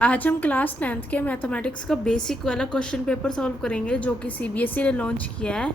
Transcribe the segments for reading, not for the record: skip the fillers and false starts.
आज हम class 10th के मैथमेटिक्स का बेसिक वाला क्वेश्चन पेपर सॉल्व करेंगे जो कि सीबीएसई ने लॉन्च किया है।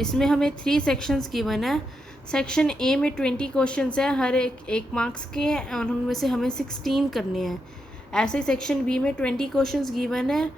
इसमें हमें 3 सेक्शंस गिवन है। सेक्शन ए में 20 क्वेश्चंस है, हर एक मार्क्स के हैं और उनमें से हमें 16 करने हैं। ऐसे सेक्शन बी में 20 क्वेश्चंस गिवन है,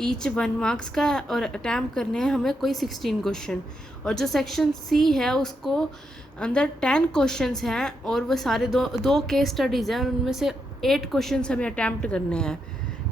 ईच 1 मार्क्स का, और अटैम्प्ट करने हैं हमें कोई 16 क्वेश्चन। और जो सेक्शन सी है उसको अंदर 10 क्वेश्चंस हैं और वो सारे दो केस स्टडीज़ हैं, उनमें से 8 क्वेश्चंस हमें अटैम्प्ट करने हैं।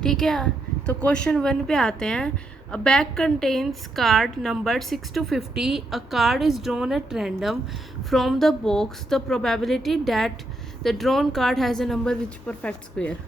ठीक है, तो क्वेश्चन 1 पे आते हैं। अ bag contains card number 6 to 50. A card is drawn at random from the box. The probability that the drawn card has a number which perfect square.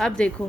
अब देखो,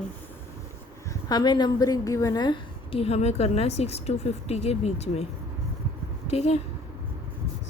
हमें नंबरिंग गिवन है कि हमें करना है 6 to 50 के बीच में। ठीक है,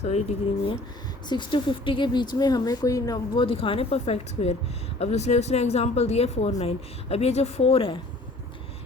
सॉरी डिग्री नहीं है, 6 to 50 के बीच में हमें कोई वो दिखाने परफेक्ट स्क्वायर। अब उसने एग्जांपल दिया 4 9। अब ये जो 4 है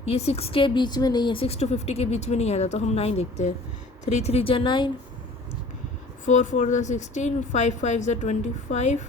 ये 6 के बीच में नहीं है, 6 to 50 के बीच में नहीं आता, तो हम 9 देखते हैं। 3 3 जा 9, 4 4 जा 16, 5 5 जा 25,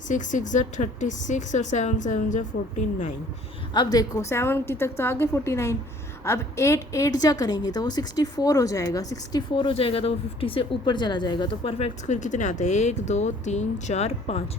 6 6 जा 36 और 7 7 जा 49। अब देखो 70 तक तो आगे 49। अब 8 8 जा करेंगे तो वो 64 हो जाएगा, 64 हो जाएगा तो वो 50 से ऊपर चला जाएगा। तो परफेक्ट स्क्वायर कितने आते हैं? 1 2 3 4 5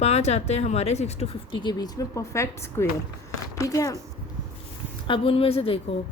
5 आते हैं हमारे 6 to 50 के बीच में परफेक्ट स्क्वायर। ठीक है, अब उनमें से देखो,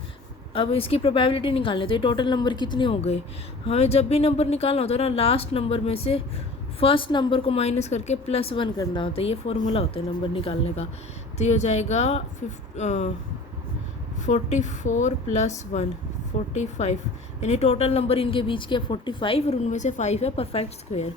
अब इसकी प्रोबेबिलिटी निकालने, तो ये टोटल नंबर कितने हो गए। हमें जब भी नंबर निकालना होता है ना, लास्ट नंबर में से फर्स्ट नंबर को माइनस करके +1 करना होता है। ये फॉर्मूला होता है नंबर निकालने का। तो ये हो जाएगा 44 + 1 45, यानी टोटल नंबर इनके बीच के 45 और उनमें से 5 है परफेक्ट स्क्वायर।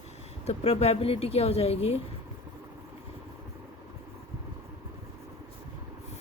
तो प्रोबेबिलिटी क्या हो जाएगी?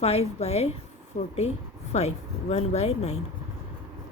5/45, 1/9।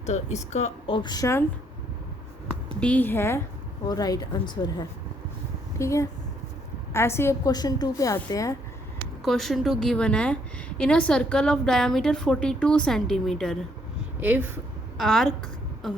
तो इसका ऑप्शन डी है वो राइट आंसर है। ठीक है, ऐसे ही अब क्वेश्चन 2 पे आते हैं। क्वेश्चन 2 गिवन है, in a circle of diameter 42 centimetre, if arc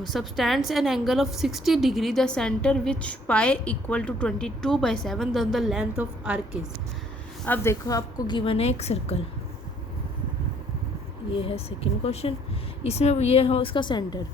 subtends an angle of 60 degree, the center which pi equal to 22/7, then the length of arc is. अब देखो, आपको गिवन है एक सर्कल, ये है सेकंड क्वेश्चन। इसमें ये है उसका सेंटर।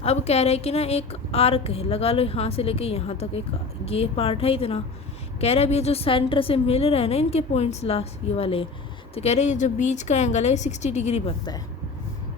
अब कह रहा है कि ना एक आर्क है, लगा लो यहाँ से लेके यहाँ तक एक ये पार्ट है इतना। कह रहा है अब ये जो सेंटर से मिल रहा है ना इनके पॉइंट्स लास्ट ये वाले, तो कह रहे हैं ये जो बीच का एंगल है 60 डिग्री बनता है।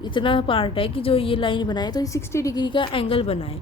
इतना पार्ट है कि जो ये लाइन बनाए तो 60 डिग्री का एंगल बनाए।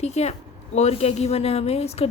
ठीक है, और क्या गिवन है हमें? इसका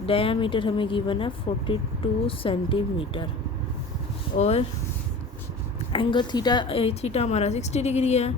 डायामीटर हमें गिवन है 42 सेंटीमीटर, और एंगल थीटा हमारा 60 डिग्री है,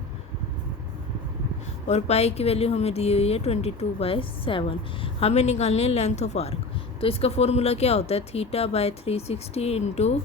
और पाई की वैल्यू हमें दी हुई है 22/7। हमें निकालनी है लेंथ ऑफ आर्क। तो इसका फॉर्मूला क्या होता है? θ/360 ×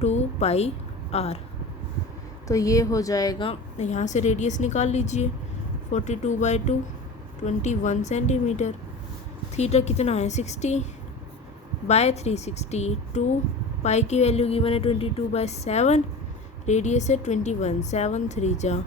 2πr। तो ये हो जाएगा, यहाँ से रेडियस निकाल लीजिए, 42/2 21 सेंटीमीटर। थीटा कितना है? 60/360, 2 पाई की वैल्यू गिवन है 22/7, रेडियस है 21, 7 3 जा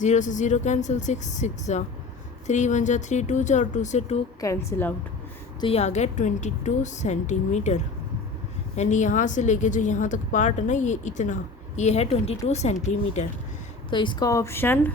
0 से 0 कैंसिल, 6 6 जा 3 1 जा 3 2 जा और 2 से 2 कैंसिल आउट। तो ये आ गया 22 सेंटीमीटर, यानी यहाँ से लेके जो यहाँ तक पार्ट है ना ये इतना, ये है 22 सेंटीमीटर। तो इसका option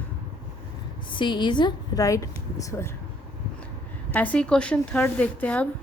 C is right answer. ऐसे ही क्वेश्चन 3 देखते हैं अब।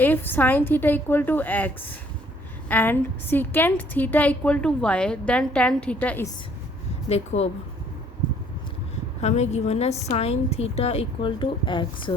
If sin θ = x and secant θ = y, then tan θ is। देखो, अब हमें गिवन है sin θ = x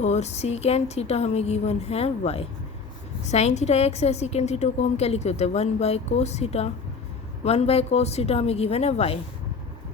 और secant θ हमें गिवन है y। sin θ x है, secant θ को हम क्या लिखते होते हैं? 1/cos θ। 1/cos θ हमें गिवन है y।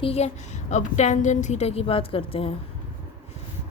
ठीक है, अब टेंजेंट थीटा की बात करते हैं।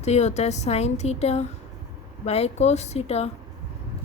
तो ये होता है sin θ/cos θ,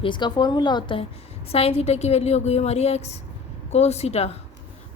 ये इसका फॉर्मूला होता है। sin θ की वैल्यू हो गई हमारी x, cos θ,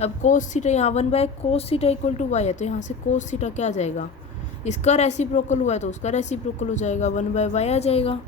अब cos θ यहाँ 1/cos θ = y है, तो यहाँ से cos θ क्या आ जाएगा? इसका रेसिप्रोकल हुआ है तो उसका रेसिप्रोकल हो जाएगा, 1/y आ जाएगा।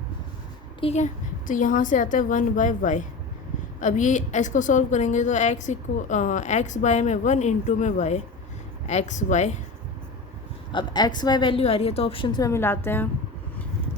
ठीक है, तो यहाँ से आता है 1/y। अब ये इसको सॉल्व करेंगे तो x बाय में 1 इंटू में y, एक्स वाई। अब एक्स वाई वैल्यू आ रही है तो ऑप्शन में मिलाते हैं,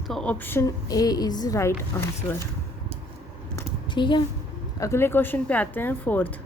तो option A is right answer. ठीक है, अगले क्वेश्चन पे आते हैं, fourth.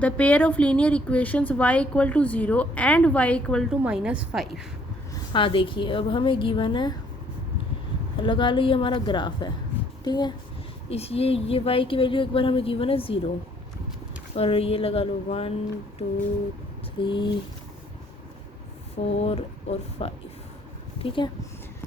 The pair of linear equations y equal to 0 and y equal to -5। हाँ देखिए, अब हमें गिवन है, लगा लो ये हमारा ग्राफ है, ठीक है। इस ये y की वैल्यू एक बार हमें गिवन है 0, और ये लगा लो 1 2 3 4 और 5, ठीक है।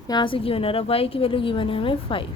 यहाँ से गिवन आ रहा, y की वैल्यू गिवन है हमें 5,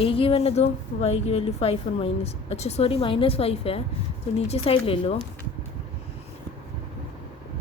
ये गिवन है 2, y की वैल्यू 5 और -5 है, तो नीचे साइड ले लो,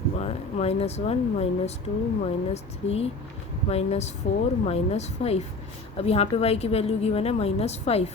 -1 -2 -3 -4 -5। अब यहाँ पे y की वैल्यू गिवन है -5,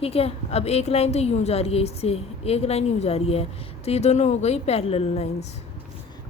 ठीक है। अब एक लाइन तो यूँ जा रही है, इससे एक लाइन यूँ जा रही है, तो ये दोनों हो गई पैरेलल लाइंस।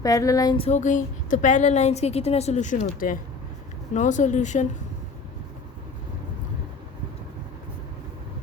पैरेलल लाइंस हो गई, तो पैरेलल लाइंस के कितने सॉल्यूशन होते हैं? 9 सॉल्यूशन।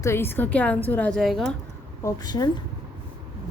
तो इसका क्या आंसर आ जाएगा? ऑप्शन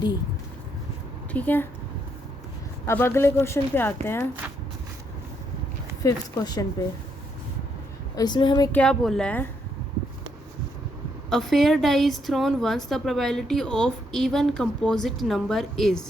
डी, ठीक है। अब अगले क्वेश्चन पे आते हैं, फिफ्थ क्वेश्चन पे। इसमें हमें क्या बोला है? A fair die is thrown once, the probability of even composite number is।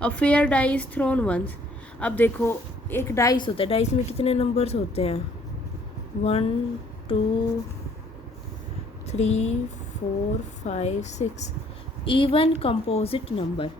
A fair die is thrown once। अब देखो, एक डाइस होता है, डाइस में कितने नंबर्स होते हैं? 1 2 3 4 5 6 इवन कंपोजिट नंबर।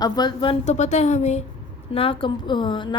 अब 1 तो पता है हमें, ना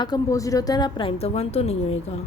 कंपोजिट होता है ना प्राइम, तो 1 तो नहीं होएगा।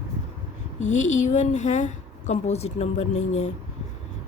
ये इवन है, कंपोजिट नंबर नहीं है।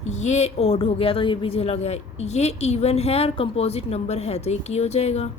ये ओड हो गया तो ये भी चला गया। ये इवन है और कंपोजिट नंबर है, तो ये की हो जाएगा।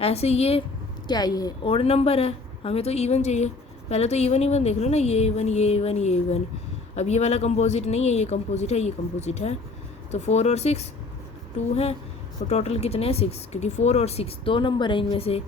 ऐसे ये क्या, ये ओड नंबर है, हमें तो इवन चाहिए। पहले तो इवन देख लो ना, ये इवन ये इवन ये इवन। अब ये वाला कंपोजिट नहीं है, ये कंपोजिट है, ये कंपोजिट है। तो 4 और 6 2 है, और टोटल कितने हैं? 6, क्योंकि 4 और 6 दो नंबर है इनमें से,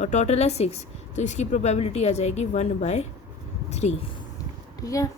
और टोटल है 6, तो इसकी प्रोबेबिलिटी आ जाएगी 1/3, ठीक है।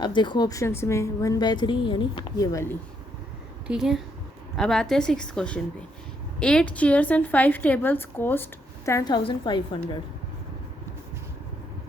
अब देखो ऑप्शंस में 1/3 यानी ये वाली, ठीक है। अब आते हैं 6th क्वेश्चन पे। 8 chairs and 5 tables cost 10,500।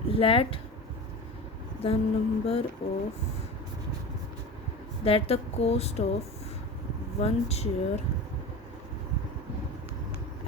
Let the number of that the cost of 1 chair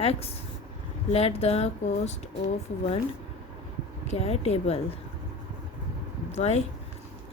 x, let the cost of 1 क्या है टेबल y।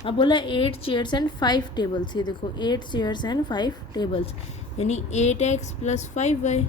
अब बोला 8 चेयर्स एंड 5 टेबल्स। ये देखो 8 चेयर्स एंड 5 टेबल्स, यानी 8x + 5y।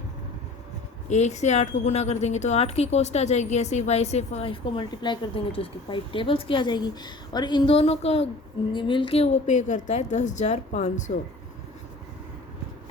1 से 8 को गुना कर देंगे तो 8 की कॉस्ट आ जाएगी। ऐसे ही y से 5 को मल्टीप्लाई कर देंगे तो उसकी 5 टेबल्स की आ जाएगी। और इन दोनों का मिल के वो पे करता है 10,500।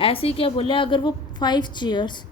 ऐसे ही क्या बोला, अगर वो 5 chairs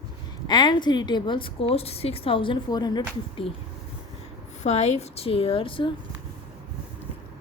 and 3 tables cost 6,450। 5 chairs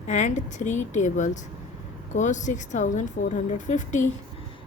and 3 tables cost 6,450,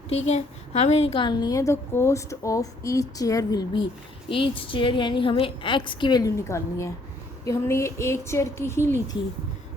ठीक है। हमें निकालनी है the cost of each chair will be. Each chair यानी हमें एक्स की वैल्यू निकालनी है, कि हमने ये एक चेयर की ही ली थी,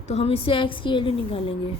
तो हम इससे एक्स की वैल्यू निकालेंगे।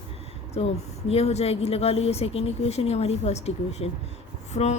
तो ये हो जाएगी, लगा लो ये सेकेंड इक्वेशन है हमारी first equation. From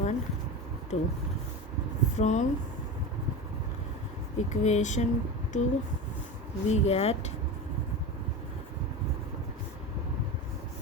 1 2 from equation 2 we get,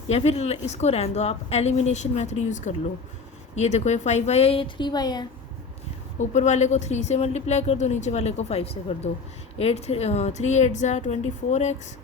या फिर इसको रहने दो, आप एलिमिनेशन मेथड यूज़ कर लो। ये देखो ये 5y है, ये 3y है। ऊपर वाले को 3 से मल्टीप्लाई कर दो, नीचे वाले को 5 से कर दो। 3 8 ज़ा 24x,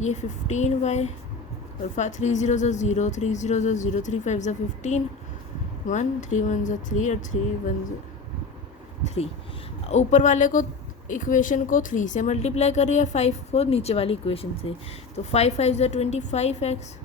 ये 15y, और 3 0 ज़ा 0, 3 0 ज़ा 0, 3 5 ज़ा 15, 1 3 1 ज़ा 3 और 3 1 ज़ा 3। ऊपर वाले को इक्वेशन को 3 से मल्टीप्लाई कर रही है, 5 को नीचे वाली इक्वेशन से। तो 5 5 ज़ा 25x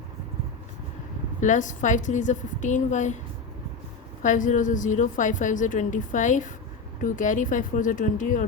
प्लस 5 3 ज़ा 15y, 5 0 ज़ा 0, 5 5 ज़ा 25, 2 कैरी, 5 4 ज़ा 20 और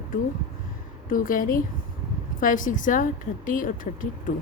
2 कैरी, 5 6 ज़ा 30 और 32।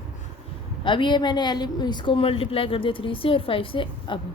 अब ये मैंने इसको मल्टीप्लाई कर दिया 3 से और 5 से। अब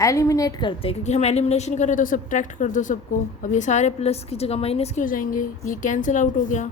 एलिमिनेट करते हैं, क्योंकि हम एलिमिनेशन कर रहे हैं तो सब्ट्रैक्ट कर दो सबको। अब ये सारे प्लस की जगह माइनस के हो जाएंगे, ये कैंसिल आउट हो गया।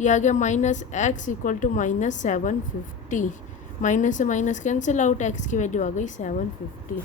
ये आ गया -x = -750। माइनस से माइनस कैंसिल आउट, x की वैल्यू आ गई 750।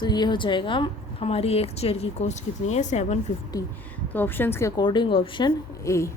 तो ये हो जाएगा हमारी एक चेयर की कॉस्ट कितनी है? 750। तो ऑप्शंस के अकॉर्डिंग ऑप्शन ए,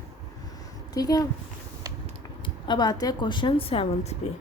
ठीक है। अब आते हैं क्वेश्चन 7th पे।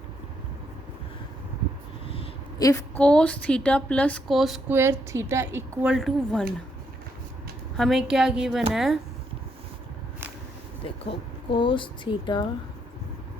If cos theta plus cos square theta equal to 1, हमें क्या गिवन है, देखो cos theta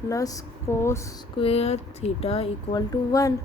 plus cos square theta equal to 1,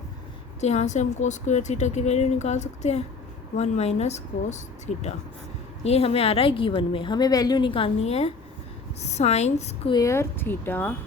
तो यहाँ से हम कोस स्क्वायर थीटा की वैल्यू निकाल सकते हैं 1 माइनस कोस थीटा। ये हमें आ रहा है गिवन में। हमें वैल्यू निकालनी है sine square theta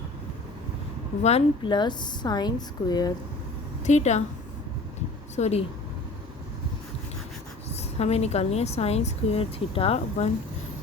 1 plus sine square theta, sorry हमें निकालनी है sine square theta 1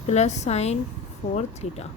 plus sign 4 theta,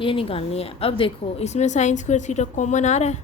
ये निकालनी है। अब देखो इसमें साइन स्क्वायर थीटा कॉमन आ रहा है,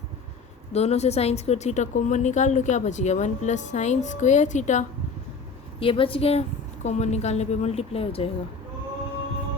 दोनों से साइन स्क्वायर थीटा कॉमन निकाल लो, क्या बच गया 1 प्लस साइन स्क्वायर थीटा, ये बच गया, कॉमन निकालने पे मल्टीप्लाई हो जाएगा।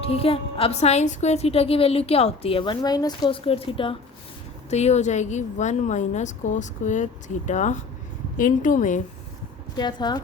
ठीक है, अब साइन स्क्वायर थीटा की वैल्यू क्या होती है 1 माइनस कोस स्क्वायर थीटा, तो ये हो जाएगी 1 minus cos square theta into में क्या था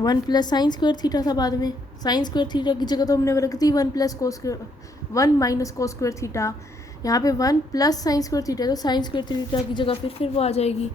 1 प्लस साइन स्क्वायर थीटा था, बाद में साइन स्क्वायर थीटा की जगह तो हमने रख दी 1 plus cos square 1 minus cos square theta, यहाँ पे 1 प्लस साइन स्क्वायर थीटा, तो साइन स्क्वायर थीटा की जगह फिर वो आ जाएगी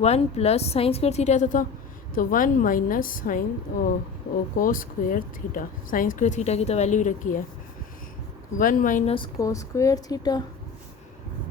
1 प्लस साइन स्क्वायर थीटा था तो 1 minus sine cos square theta, sine square theta की तो वैल्यू ही रखी है 1 माइनस कोस स्क्वायर थीटा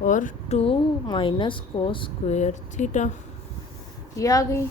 और 2 माइनस कोस स्क्वायर थीटा, ये आ गई।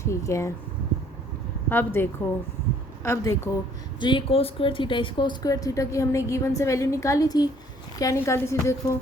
ठीक है, अब देखो जो ये कोस स्क्वायर थीटा, इस कोस स्क्वायर थीटा की हमने गिवन से वैल्यू निकाली थी, क्या निकाली थी, देखो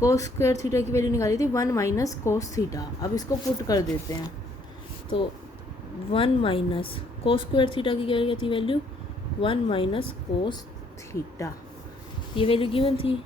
कोस स्क्वायर थीटा की वैल्यू निकाली थी 1 माइनस कोस थीटा। अब इसको पुट कर देते हैं, तो 1 माइनस कोस स्क्वायर थीटा की क्या थी वैल्यू 1 माइनस कोस थीटा, ये वैल्यू गिवन थी।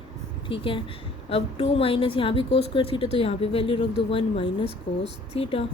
ठीक है, अब 2 माइनस यहाँ भी कोस स्क्वायर थीटा, तो यहाँ पे वैल्यू रख दो 1 माइनस कोस थीटा।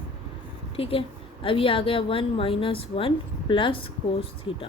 ठीक है, अब ये आ गया 1 माइनस 1 प्लस कोस थीटा,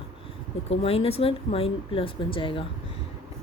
देखो -1 प्लस बन जाएगा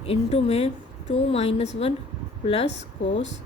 इनटू में 2 माइनस 1 प्लस कोस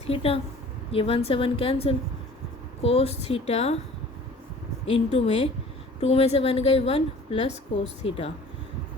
थीटा, ये 1 से 1 कैंसिल, कोस थीटा इनटू में 2 में से 1 गए 1 प्लस कोस थीटा।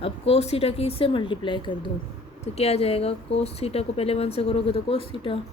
अब कोस थीटा की इससे मल्टीप्लाई कर दो तो क्या आ जाएगा, कोस थीटा को पहले 1 से करोगे तो कोस थीटा,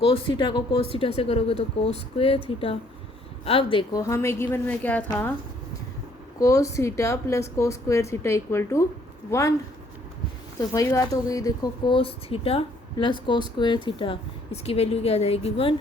कोस थीटा को कोस थीटा से करोगे तो कोस स्क्वायर थीटा। अब देखो हमें गिवन में क्या था, cos theta plus cos square theta equal to 1, तो वही बात हो गई। देखो cos theta plus cos square theta, इसकी वैल्यू क्या आ जाएगी 1,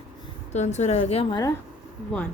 तो आंसर आ गया हमारा 1।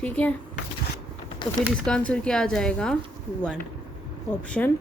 ठीक है, तो फिर इसका आंसर क्या आ जाएगा 1, ऑप्शन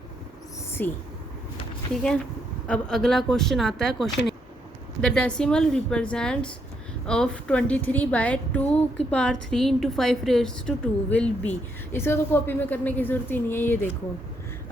सी। ठीक है, अब अगला क्वेश्चन आता है, question the decimal represents of 23/2⁵ into 5⁻² will be. इसका तो कॉपी में करने की ज़रूरत ही नहीं है, ये देखो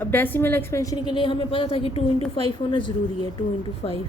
अब डेसिमल एक्सपेंशन के लिए हमें पता था कि 2 × 5 होना ज़रूरी है, 2 × 5।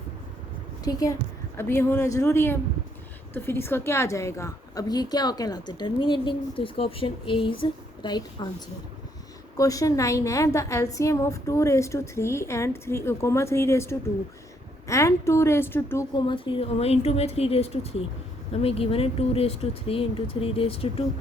ठीक है, अब ये होना ज़रूरी है, तो फिर इसका क्या आ जाएगा, अब ये क्या कहलाते हैं टर्मिनेटिंग, तो इसका option A is right answer. Question 9 है, the LCM of 2⁻³ and 3⁻2 and 2⁻2, into में 3⁻3, हमें गिवन है 2⁻3 इंटू 3⁻2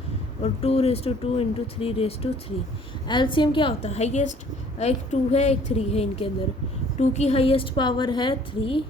और 2⁻2 इंटू 3⁻3। एलसीएम क्या होता है, हाईएस्ट, एक 2 है एक 3 है, इनके अंदर 2 की हाईएस्ट पावर है 3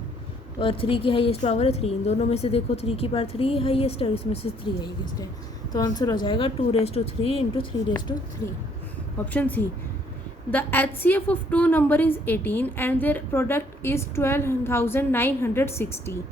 और 3 की हाईएस्ट पावर है 3, इन दोनों में से देखो 3 की पावर 3 हाईएस्ट है और इसमें से 3 हाईएस्ट है, तो आंसर हो जाएगा 2⁻3 into 3⁻3, option C. The HCF of two number is 18 and their product is 12,960.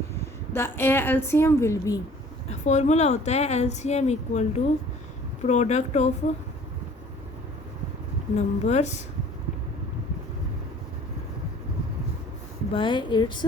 The LCM will be, formula होता है LCM equal to product of numbers by its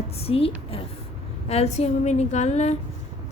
HCF। LCM हमें निकालना है,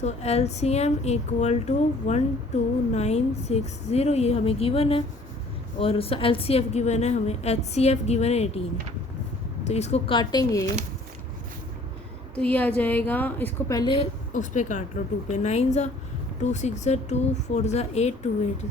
तो LCM इक्वल टू 12960, ये हमें given है, और LCF गिवन है हमें, HCF गिवन है 18, तो इसको काटेंगे तो ये आ जाएगा, इसको पहले उस पर काट लो 2 पे, 9 ज़ा 2 6 ज़ा 2 4 ज़ा 8 2 8,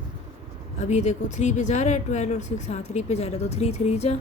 अब ये देखो 3 पे जा रहा है 12 और 6, हाँ 3 पे जा रहा है, तो 3 3 ज़ा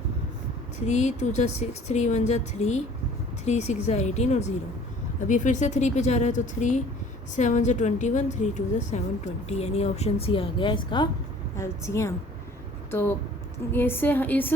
3 2 ज़ा 6 3 1 ज़ा 3 3 6 ज़ा 18 और 0, अब ये फिर से 3 पे जा रहा है, तो 3 7 ज़ा 21 3 2 ज़ा 7 20, यानी ऑप्शन सी आ गया इसका LCM। तो इससे इस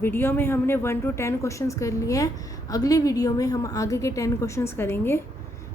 वीडियो में हमने 1 to 10 क्वेश्चंस कर लिए हैं, अगली वीडियो में हम आगे के 10 क्वेश्चंस करेंगे।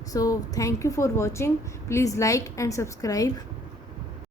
So thank you for watching. Please like and subscribe.